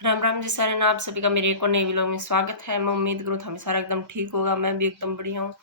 राम राम जी सारे ना, आप सभी का मेरे एक और नए व्लॉग में स्वागत है। मैं उम्मीद करूँ थम सारा एकदम ठीक होगा। मैं भी एकदम बढ़िया हूँ।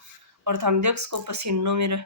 और थम देख सको पसीनो मेरे,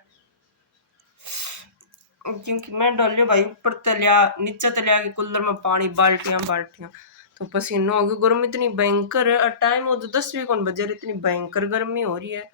क्योंकि मैं डालियो भाई ऊपर तलिया नीचे तलिया के कूलर में पानी बाल्टियां बाल्टियां, तो पसीनो हो गया। गर्मी इतनी भयंकर है। टाइम हो तो 10 भी कौन बजे, इतनी भयंकर गर्मी हो रही है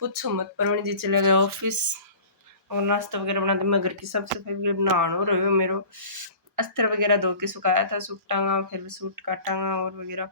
पूछो मत। परवीन जी चले गए ऑफिस और नाश्ता वगैरह बनाते। मैं घर की सब सफाई वगैरह नहानो रहे हो मेरो, अस्तर वगैरह धो के सुखाया था सूट टांगा, फिर सूट काटांगा और वगैरह।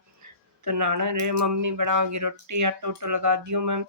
तो नहाना रे, मम्मी बनाओगी रोटी, आटो उटो लगा दियो। मैं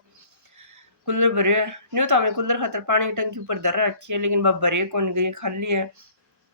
कूलर भरे नहीं तो हमें कूलर खातर पानी की टंकी ऊपर धर रखी है, लेकिन वह भरे कौन गई, खाली है।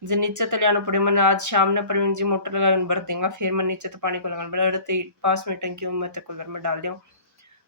जो नीचे तले आना पड़े। मैंने आज शाम ने प्रवीण जी मोटर लगा भर देंगे, फिर मैं नीचे तो पानी को लगाना पड़ेगा। अड़ते पास में टंकी मैं तो कूलर में डाल दूँ।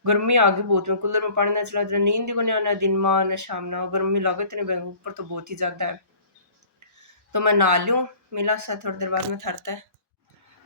गर्मी आ गई बहुत में, कूलर में पानी ना चला तो नींद को नहीं आना, दिन में आना शाम ना। गर्मी लगे इतने ऊपर तो बहुत ही ज्यादा है। तो मैं नहा लूँ, मिला सा थोड़ी देर बाद में थरता है।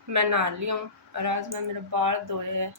मैं नहा ली हूँ और आज मैं मेरे बाल धोए है,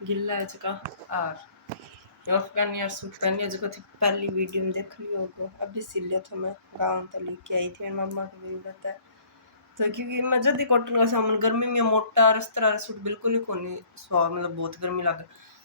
गिल्ला है जगह। और अफगानी और सूटकानी है जो थी पहली वीडियो में देख लियो होगा। अभी सिल लिया था, मैं गाँव तो लेके आई थी मेरी मम्मा को भी पता है। तो क्योंकि मैं जल्दी कॉटन का सामान गर्मी में मोटा रस्ता सूट बिल्कुल ही कोनी सुहा, मतलब बहुत गर्मी लगे।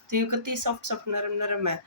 तो ये कति सॉफ्ट सॉफ्ट नरम नरम है।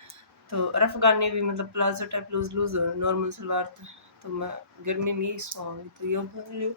तो और अफगानी भी मतलब palazzo type loose loose normal salwar था। तो मैं गर्मी में ही सुहाऊंगी, तो ये बोल लियो।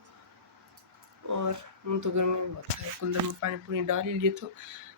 और हम तो गर्मी में बहुत है, कूलर में पानी पूनी डाल ही लिए। तो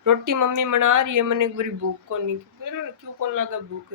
रोटी मम्मी बना रही है, मैंने एक बारी भूख को नहीं क्यों कौन लगा भूख।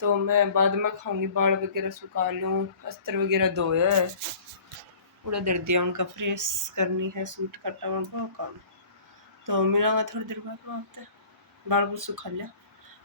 तो मैं बाद में खाऊंगी, बाल वगैरह सुखा लूँ, अस्तर वगैरह धोया है, पूरा दर दिया उनका फ्रेश करनी है, सूट कटा हुआ काम। तो मिलांगा थोड़ी देर बाद में आता है। बाल बुल सुखा लिया,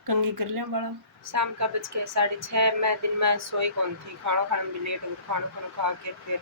कंघी कर लिया बाड़ा। शाम का बज के 6:30। मैं दिन में सोई कौन थी, खाना खाने में भी लेट हो, खाना खाना खा के फिर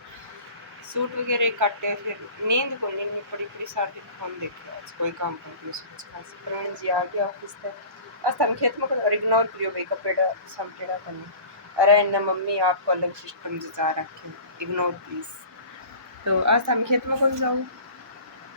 सूट वगैरह काटे, फिर नींद को नींद पड़ी पूरी सारी। हम देखे आज कोई काम करती कुछ खास। प्रवीण जी आ गया ऑफिस से। आज हम खेत में और इग्नोर करियो भाई, कपेड़ा समटेड़ा करनी। अरे न मम्मी आपको अलग सिस्टम जचा रखे, इग्नोर प्लीज। तो आज हम खेत में कौन जाऊँ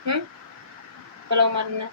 बोलो मन।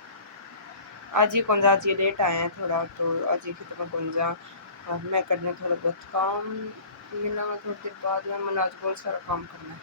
आज ही कौन जा, आज ये लेट आए हैं थोड़ा, तो आज ही खेत में कौन जा। और मैं करने थोड़ा बहुत काम मिला मैं थोड़ी देर बाद में। मैंने आज बहुत सारा काम करना है।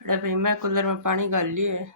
अरे भाई मैं कूलर में पानी डाल लिए,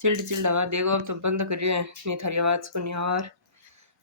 चिल्ड चिल्ड हवा देखो। अब तो बंद करिए, नहीं थारी आवाज़ को नहीं और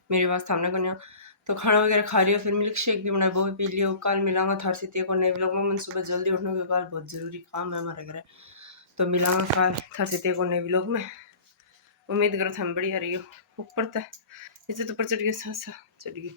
मेरी आवाज़ सामने को नहीं। तो खाना वगैरह खा लिया, फिर मिल्क शेक भी बनाया, वो भी पी लिया। कल मिलांगा थार से तेको नए व्लॉग में। मैंने सुबह जल्दी उठने के बाद बहुत ज़रूरी काम है हमारे घर, तो मिलांगा कल थार से तेको नए व्लॉग में। उम्मीद करो था हम बढ़िया रही हो। ऊपर था इसे तो ऊपर चढ़ गई, सा चढ़ गई।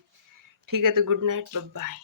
ठीक है, तो good night, bye.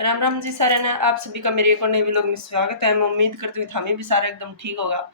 Ram Ram ji सारे ने, आप सभी का मेरे एक और नए व्लॉग में स्वागत है। मैं उम्मीद करती हूँ हमें भी सारा एकदम ठीक होगा।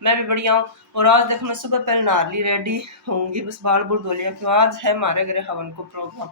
मैं भी बढ़िया हूँ। और आज देखो मैं सुबह पहले नहा ली, रेडी होंगी, बस बाल बुल धो लिया, क्यों आज है हमारे घर हवन को प्रोग्राम।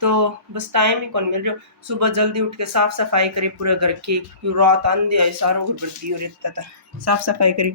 तो बस टाइम ही कौन मिल रहा। सुबह जल्दी उठ के साफ सफाई करी पूरे घर की, क्यों रात आंधी आई सारों की बर्दी और इतना साफ सफाई करी।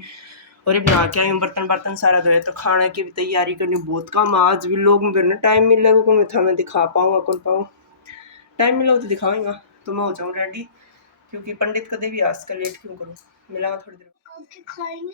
और ये बना के आई हूँ, बर्तन बर्तन सारा धोया। तो खाने की भी तैयारी करनी, बहुत काम आज भी लोग में टाइम मिलेगा कौन, मैं दिखा पाऊंगा कौन पाऊँ। टाइम मिला तो दिखाऊंगा। तो मैं हो जाऊँ रेडी, क्योंकि पंडित कभी भी आज का लेट क्यों करूँ। मिला थोड़ी देर खाएंगे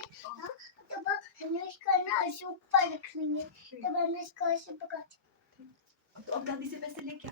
तो अब दादी से पैसे लेके आ।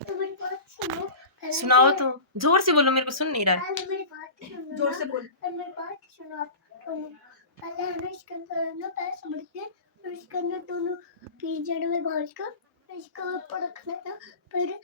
तो मेरी बात सुनो, सुनाओ तो जोर से बोलो, मेरे को सुन नहीं रहा है। मेरी बात सुनो, जोर से बोल। मेरी बात सुनो आप। पहले हमें इसके अंदर ना पैसे भरते हैं, फिर इसके अंदर दोनों की जड़ में भर कर इसको ऊपर रखना था। फिर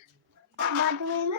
बाद में ना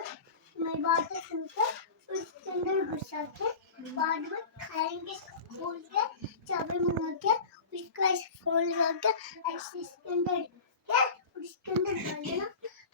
मेरी बात सुनकर उसके अंदर घुसा के बाद में खाएंगे, खोल के चाबी मंगा के उसका ऐसे फोन लगा के ऐसे इसके अंदर क्या उसके अंदर डाल देना।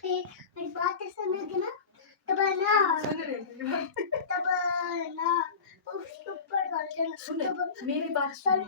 फिर मेरी बात सुनोगे ना, तब ना उसके ऊपर डाल देना। मेरी बात सुन,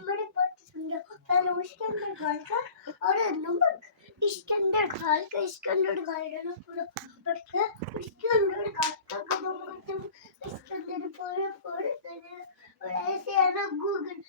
पहले उसके अंदर डाल कर और नमक इसके अंदर डाल कर इसके अंदर डाल देना पूरा, और इसके अंदर डाल कर इसके अंदर पूरे पूरे और ऐसे है ना गूगल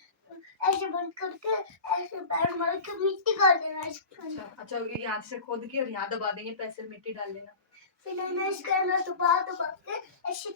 ऐसे बंद करके ऐसे पैर मार के मिट्टी डाल देना इसके अंदर। अच्छा यहाँ से खोद के और यहाँ दबा देंगे पैसे, मिट्टी डाल देना। फिर इसके अंदर दबा के ऐसे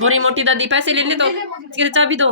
मोरी मोटी दादी पैसे ले ले तो इसकी चाबी दो।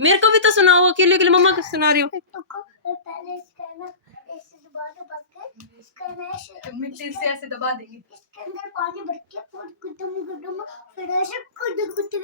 मेरे को भी तो सुनाओ, अकेले अकेले मम्मा को सुना रही हो। पहले इसका ना ऐसे दबा के इसका ना मिट्टी से ऐसे दबा देंगे, इसके अंदर पानी भर के गुदुम फिर ऐसे कुद के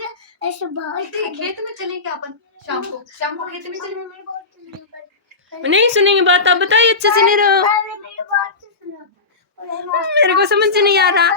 ऐसे बाहर खेत में चलें क्या अपन शाम को खेत में चलें। नहीं सुनेंगे बात, आप बताइए अच्छे से। नहीं रहो, मेरी बात तो सुनो, मेरे को समझ नहीं आ रहा।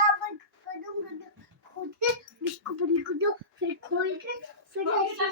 खोद के इसको बड़ी कर दो, फिर खोल के फिर ऐसे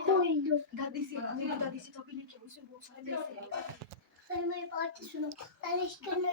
खोल दो। दादी से तो भी लेके उसे बहुत सारे पैसे हैं। फिर मेरी बात तो सुनो, पहले इसके अंदर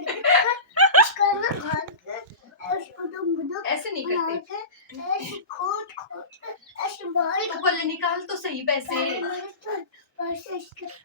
इसका ना भाग के उसको दो ऐसे नहीं करते, ऐसे खोद के ऐसे बाहर तो पहले निकाल तो सही पैसे।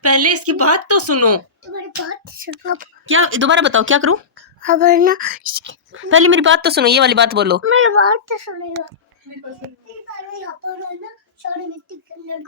पहले इसकी बात तो सुनो। तुम्हारी बात सुनो, क्या दोबारा बताओ, क्या करूं? अब ना पहले मेरी बात तो सुनो, ये वाली बात बोलो। मेरी बात तो सुनेगा। यहाँ पर ना सारी मिट्टी के अंदर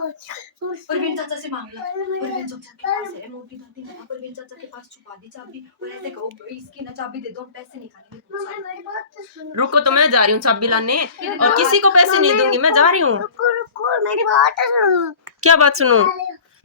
परवीन चाचा से मांग लो, परवीन चाचा के पास है मोटी दादी है, परवीन चाचा के पास छुपा दी चाबी और ऐसे कहो इसकी ना चाबी दे दो, हम पैसे निकालेंगे। मेरी बात तो सुनो। रुको, तो मैं जा रही हूँ चाबी लाने और किसी को पैसे नहीं दूंगी, मैं जा रही हूँ। रुको मेरी बात तो सुनो। क्या बात सुनो?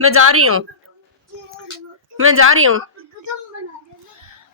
मैं जा रही हूँ, मैं जा रही हूँ।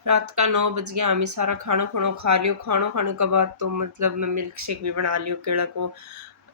रात का 9 बज गया, हमें सारा खाना खा लियो। खाना खाने के बाद तो मतलब मैं मिल्क शेक भी बना लियो, केड़ा को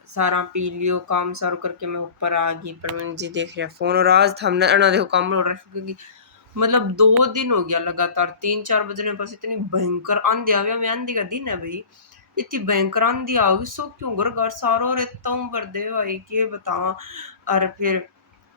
सारा पी लियो। काम सारू करके मैं ऊपर आ गई। प्रवीण जी देख रहे फोन, और आज था हमने अना देखो काम हो रहा है, क्योंकि मतलब 2 दिन हो गया लगातार 3-4 बजने पास इतनी भयंकर आंधी आ गया। मैं आंधी का दिन है भाई, इतनी भयंकर आंधी आ गई। सो क्यों घर सारो रेता हूँ कर दे भाई, के बतावा। और फिर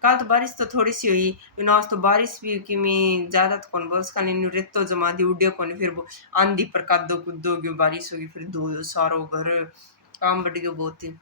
कल तो बारिश तो थोड़ी सी हुई, आज तो बारिश भी कि मैं ज्यादा तो कौन बोल उसका नहीं, रेतो जमा दी उड़े कौन, फिर वो आंधी पर कद्दो कुद्दो गयो, बारिश होगी, फिर धो सारो घर काम बढ़ गयो बहुत ही।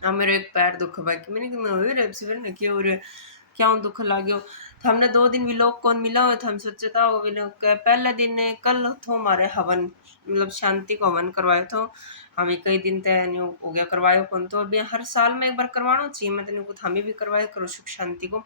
अब मेरे एक पैर दुख भाई, मैंने क्यों क्या दुख लाग्यो। तो हमने 2 दिन व्लॉग कौन मिला हुआ था, हम सोचे था वो व्लॉग पहले दिन कल थो हमारे हवन, मतलब शांति को हवन करवायो था हमें। कई दिन तय हो गया करवायो कौन, तो अभी हर साल में एक बार करवाना चाहिए। मैं तेने कुछ हमें भी करवाया करो सुख शांति को।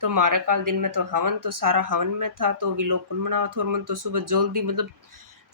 तो हमारे कल दिन में तो हवन, तो सारा हवन में था, तो व्लॉग कौन बनावा था। और मन तो सुबह जल्दी मतलब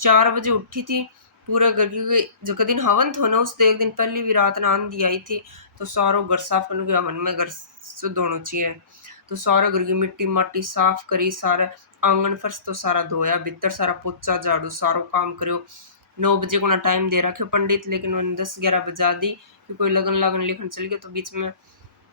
4 बजे उठी थी पूरा घर, क्योंकि जो दिन हवन था ना उससे एक दिन पहले भी रात ना आंधी आई थी। तो सारो घर साफ करने के हवन में घर शुद्ध होना चाहिए, तो सारा घर की मिट्टी माटी साफ करी, सारा आंगन फर्श तो सारा धोया, भीतर सारा पोचा झाड़ू सारो काम करो। 9 बजे को ना टाइम दे रखे पंडित, लेकिन उन्होंने 10-11 बजा दी कि कोई लगन लिखन चल गया। तो बीच में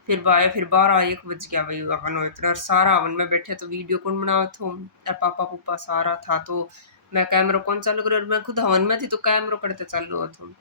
फिर आया, फिर 12-1 बज गया भाई हवन हो इतना। सारा हवन में बैठे तो वीडियो कौन बनाओ थो, पापा पुपा सारा था, तो मैं कैमरा कौन चालू करो, और मैं खुद हवन में थी तो कैमरा करते चालू हुआ था।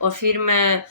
और फिर मैं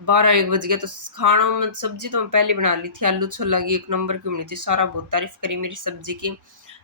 12-1 बज गया, तो खाना में सब्जी तो मैं पहले बना ली थी, आलू छोला की 1 नंबर की बनी थी, सारा बहुत तारीफ करी मेरी सब्जी की।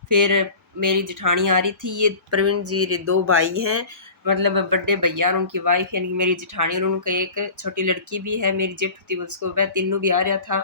फिर मेरी जेठानी आ रही थी, ये प्रवीण जी रे 2 भाई हैं, मतलब बड़े भैया और उनकी वाइफ यानी मेरी जेठानी, और उनका एक छोटी लड़की भी है मेरी जेठ थी उसको, वह तीनों भी आ रहा था।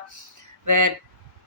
वह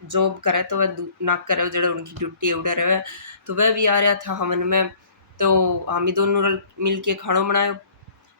जॉब करे तो वह नाक करे जो उनकी ड्यूटी उड़े रहे, तो वह भी आ रहा था हमन में। तो हम ही दोनों मिल के खाना बनाए,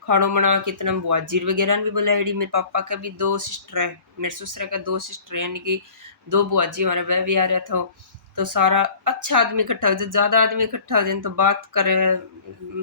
खाना बना के इतना बुआ जीर वगैरह भी बुलाई। मेरे पापा का भी 2 सिस्टर है, मेरे ससुर का 2 सिस्टर है, यानी कि 2 बुआ जी हमारे, वह भी आ रहा था। तो सारा अच्छा आदमी इकट्ठा हो, जब ज़्यादा आदमी इकट्ठा हो जाए तो बात करे,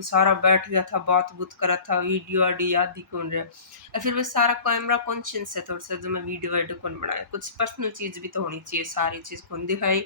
सारा बैठ गया था, बात बुत करा था, वीडियो आडी याद ही कौन रहा। फिर वह सारा कैमरा कॉन्शियस है थोड़ा सा, जो मैं वीडियो कौन बनाया, कुछ पर्सनल चीज़ भी तो होनी चाहिए, सारी चीज़ कौन दिखाई।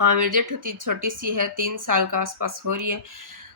हाँ मेरी जेठ होती छोटी सी है, 3 साल का आसपास हो रही है,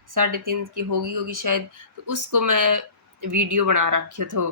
3.5 की होगी शायद। तो उसको मैं वीडियो बना रखे तो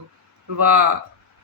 वाह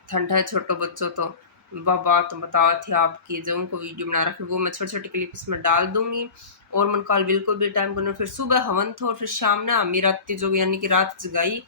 ठंडा है छोटो बच्चों तो वाह बात बताओ थी आपकी, जो उनको वीडियो बना रखे वो मैं छोटे क्लिप इसमें डाल दूंगी। और मन कल बिल्कुल भी टाइम करना, फिर सुबह हवन था और फिर शाम ने हमी रात जो यानी कि रात जगाई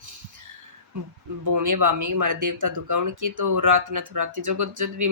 बोमे बामी हमारे देवता दुकान की। तो रात ने तो रात जो जब भी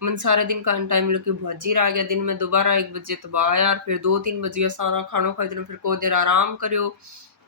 मन सारा दिन का टाइम लोग भजीर आ गया, दिन में दोबारा 1 बजे तो आया, फिर 2-3 बज गया, सारा खाना खा दिन, फिर को देर आराम करो।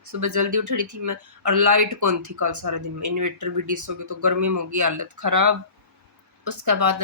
सुबह जल्दी उठ रही थी मैं, और लाइट कौन थी कल सारा दिन में, इन्वर्टर भी डिस हो गया, तो गर्मी में होगी हालत खराब। उसके बाद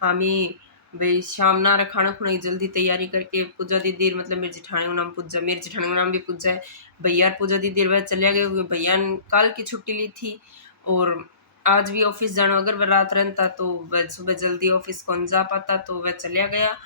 हमी भाई शाम ना रहा खाना खुना की जल्दी तैयारी करके पूजा दी देर, मतलब मेरी जेठानी का नाम पूजा, मेरी जेठानी का नाम भी पूजा है। भैया पूजा दी देर वह चले गए, भैया कल की छुट्टी ली थी और आज भी ऑफिस जाना, अगर वह रात रहता तो वह सुबह जल्दी ऑफिस कौन जा पाता, तो वह चला गया।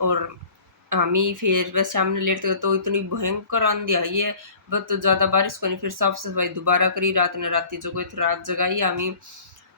और हम ही फिर वह सामने लेटते तो इतनी भयंकर आंधी आई है, बहुत तो ज़्यादा बारिश को नहीं, फिर साफ सफाई दोबारा करी, रात ने राती जो कोई रात जगाई हमी,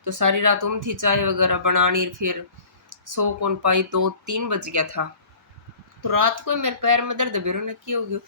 तो सारी रात थी चाय वगैरह बनानी, फिर सो कौन पाई, 2-3 बज गया था। तो रात को मेरे पैर में दर्द बेरो ने की हो गयो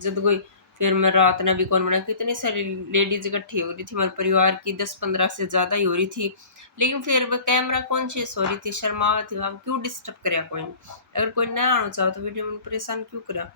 जब कोई। फिर मैं रात ने भी कौन बना, कितनी सारी लेडीज इकट्ठी हो रही थी, हमारे परिवार की 10-15 से ज्यादा ही हो रही थी। लेकिन फिर वो कैमरा कॉन्शियस हो रही थी, शर्मा थी, हम क्यों डिस्टर्ब करे कोई, अगर कोई ना आना चाहो तो वीडियो में परेशान क्यों करा।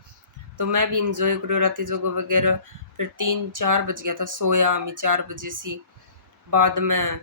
तो मैं भी इंजॉय करो राती जोगो वगैरह। फिर 3-4 बज गया था, सोया हमें 4 बजे सी। बाद में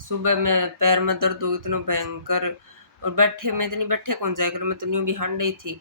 सुबह में पैर में दर्द हुई इतना भयंकर, और बैठे मैं इतनी बैठे कौन जाए कर, मैं तो न्यू भी हंड ही थी।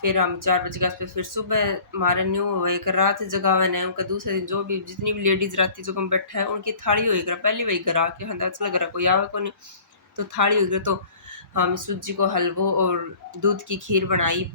फिर हम 4 बजे के आसपास फिर सुबह हमारे न्यू हो एक रात जगावे ने उनका दूसरे दिन जो भी जितनी भी लेडीज राती जो कम बैठा है उनकी थाली हो गया पहले वही घर आके अंदाज लग रहा कोई आवे को नहीं। तो थाली हो गई, तो हम सूजी को हलवो और दूध की खीर बनाई।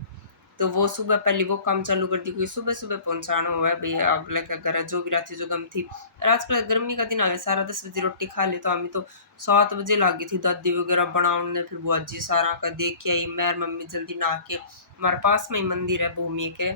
तो वो सुबह पहले वो काम चालू कर दी, क्योंकि सुबह सुबह पहुंचाना हुआ है भैया अगले का घर है, जो भी रात जो गम थी। और आजकल गर्मी का दिन आ गया, सारा 10 बजे रोटी खा ली, तो हमें तो 7 बजे लागी थी दादी वगैरह बनाने। फिर बुआ जी सारा का देख के आई, मैं मम्मी जल्दी नहा के, हमारे पास में ही मंदिर है भूमि के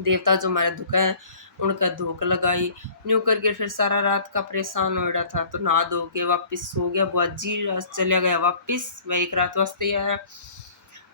देवता जो हमारे दुका है उनका धोख लगाई न्यू करके। फिर सारा रात का परेशान हो रहा था, तो नहा धो के वापिस सो गया। बुआ जी चले गया वापिस, मैं एक रात वास्ते आया।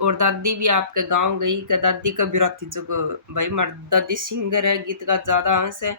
और दादी भी आपके गांव गई का, दादी का भी राती जो भाई मर दादी सिंगर है, गीत का ज्यादा अंश है।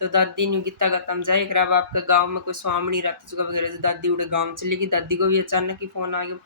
तो दादी ने गीता गाता हम जाए खराब आपके गांव में कोई स्वामणी राती चुका वगैरह, तो दादी उड़े गांव में चली गई। दादी को भी अचानक ही फोन आ गया।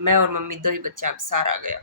मैं और मम्मी दो ही बच्चे आप सारा गया,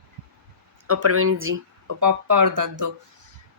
और प्रवीण जी और पापा और दादो।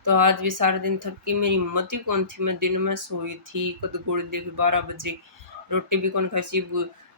तो आज भी सारे दिन थकी, मेरी हिम्मत ही कौन थी, मैं दिन में सोई थी कद गुड़ दे के 12 बजे, रोटी भी कौन खाई सी,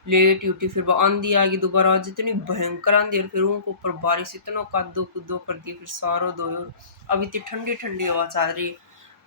लेट ही उठी। फिर वो आंधी आ गई दोबारा, आज इतनी भयंकर आंधी, और फिर उनको ऊपर बारिश इतना कादो कुदो कर दी, फिर सारो दो। अब इतनी ठंडी ठंडी हवा चल रही,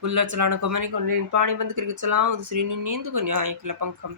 कूलर चलाने को मैंने कौन पानी बंद करके चलाऊं, दूसरी नींद को नहीं आई अकेला पंखा में,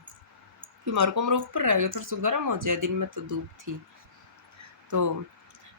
कि हमारे कमरे ऊपर रह गया, थोड़ा सा गर्म हो जाए, दिन में तो धूप थी। तो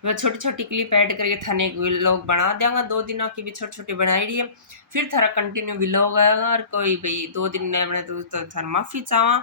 मैं छोटी छोटी क्लिप ऐड करके थाने एक व्लॉग बना देंगा, 2 दिनों की भी छोटी छोटी बनाई रही है। फिर थारा कंटिन्यू व्लॉग आएगा, और कोई भाई 2 दिन नहीं बने तो थार माफी चाहवा।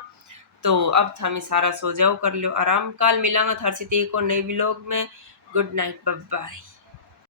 तो अब थामी सारा सो जाओ कर लो आराम, काल मिलांगा थार से एक और नए व्लॉग में। Good night, bye bye.